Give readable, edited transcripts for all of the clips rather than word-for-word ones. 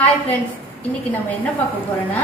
Hi friends, இன்னைக்கு நம்ம என்ன பார்க்க போறோம்னா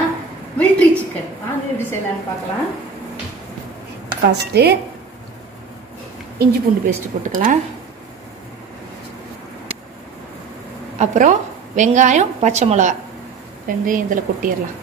மிலிட்டரி சிக்கன். வாங்க எப்படி செய்யலாம்னு பார்க்கலாம். ஃபர்ஸ்ட் இஞ்சி பூண்டு பேஸ்ட் போட்டுக்கலாம். அப்புறம் வெங்காயம், பச்சை மிளகாய் ரெண்டையும் இதுல கொட்டிடலாம்.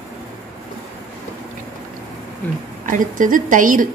அடுத்தது தயிர்.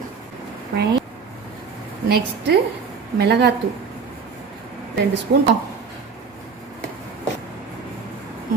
நெக்ஸ்ட் மிளகாத்தூள் 2 ஸ்பூன்,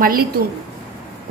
மல்லித்தூள்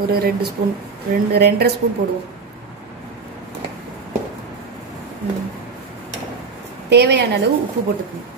ஒரு 2 ஸ்பூன், 2.5 ஸ்பூன் போடுவோம். தேவையான அளவு உப்பு போட்டுக்கணும்.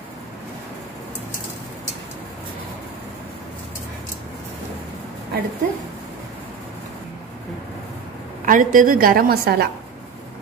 அடுத்தது கரம் மசாலா,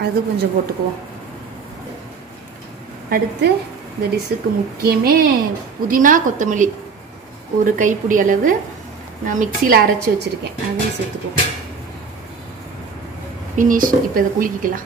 அது கொஞ்சம் போட்டுக்குவோம். அடுத்து இந்த டிஷ்ஷுக்கு முக்கியமே புதினா கொத்தமல்லி ஒரு கைப்பிடி அளவு நான் மிக்சியில் அரைச்சி வச்சிருக்கேன், அதையும் சேர்த்துக்குவோம். ஃபினிஷ். இப்போ இதை குளிக்கலாம்.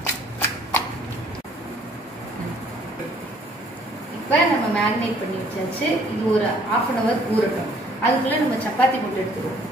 இப்போ நம்ம மேரினேட் பண்ணி வச்சாச்சு. இது ஒரு 1/2 hour ஊறட்டும். அதுக்குள்ள நம்ம சப்பாத்தி போட்டு எடுத்துக்குவோம்.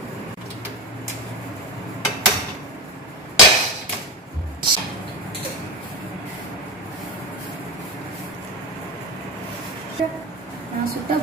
நான் சுட்டா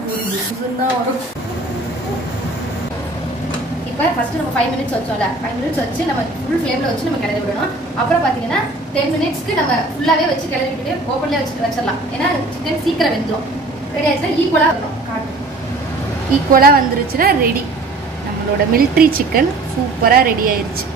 தான் வரும். இப்போ ஃபர்ஸ்ட் நம்ம 5 minutes வச்சோம்ல, 5 minutes வச்சு நம்ம ஃபுல் ஃப்ளேம்ல வச்சு நம்ம கிளறி விடணும். அப்புறம் பார்த்தீங்கன்னா 10 minutesக்கு நம்ம ஃபுல்லாகவே வச்சு கிளறி விட்டுட்டு ஓப்பன்லேயே வச்சிடலாம். ஏன்னா சிக்கன் சீக்கிரம் வெந்துடும். ரெடி ஆச்சுன்னா ஈக்குவலாக வரணும். ஈக்குவலாக வந்துருச்சுன்னா ரெடி. நம்மளோட மிலிட்ரி சிக்கன் சூப்பராக ரெடி ஆயிடுச்சு.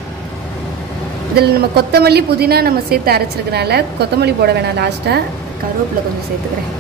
இதில் நம்ம கொத்தமல்லி புதினா நம்ம சேர்த்து அரைச்சிருக்கனால கொத்தமல்லி போட வேணாம், லாஸ்ட்டாக கருவேப்பிலை கொஞ்சம் சேர்த்துக்கிறேன்.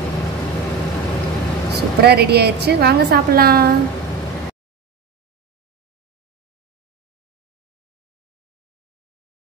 சூப்பராக ரெடி ஆயிடுச்சு. வாங்க சாப்பிட்லாம்.